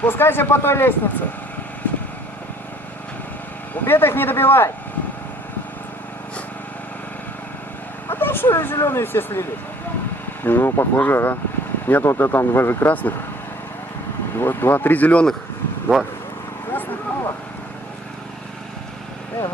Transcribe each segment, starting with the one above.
Спускайся по той лестнице. Убитых не добивай. А там что ли зеленые все слились? Ну, похоже, а. Нет, вот это там два же красных. Два-три зеленых. Два. Красных мало.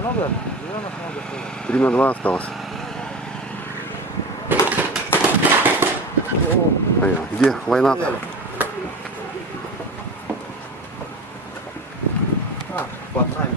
Много. Зеленых много. 3 на 2 осталось. Где война-то? Под нами.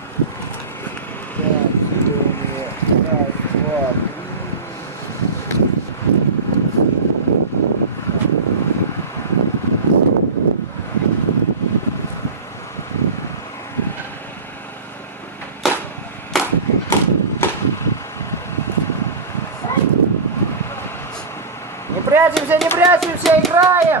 Не прячемся, играем!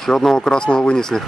Еще одного красного вынесли.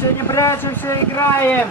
Не прячемся, играем.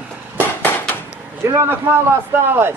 Зеленых мало осталось.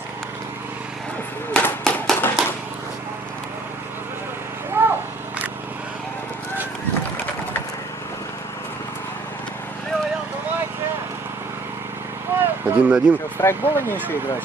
Один на один. Что, в страйкболы не еще играть?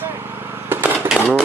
Ну,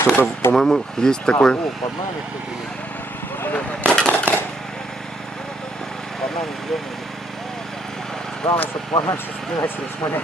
что-то, по-моему, есть такое. Под нами кто-то есть. Под нами зеленый. Главное, чтобы пораньше не начали смотреть.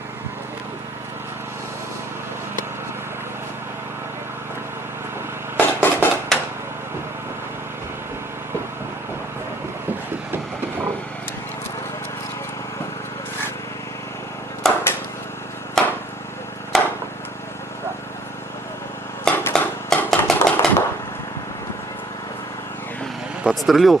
Подстрелил.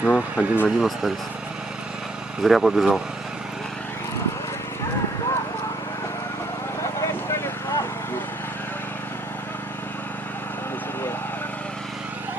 Ну, 1 на 1 остались. Зря побежал.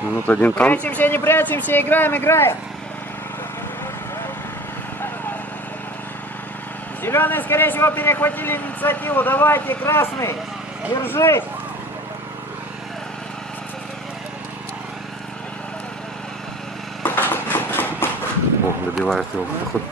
Минут один там. Прячемся, не прячемся, играем. Зеленые, скорее всего, перехватили инициативу. Давайте, красный, держись. О, добивает его. Походу.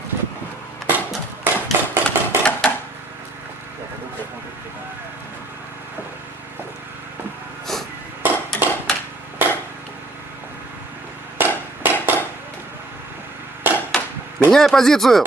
Меняй позицию!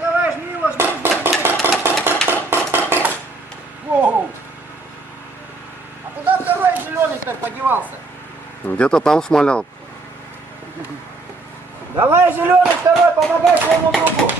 Давай, жми его, жми. Воу. А куда второй зеленый так подевался? Где-то там шмалял. Давай, зеленый второй, помогай своему другу.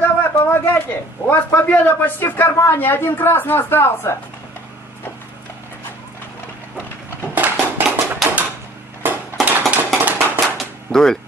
Давай, помогайте. У вас победа почти в кармане, один красный остался. Дуэль.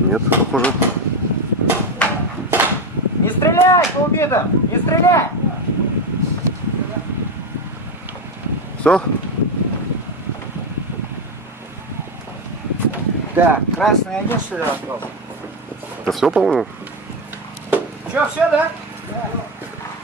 Нет, похоже. Не стреляй по убитым, не стреляй. Все? Так, красный один что ли остался? Это все, по-моему? Че, все, да?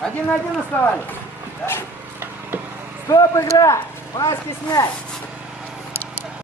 Один на один оставались. Стоп, игра! Маски снять!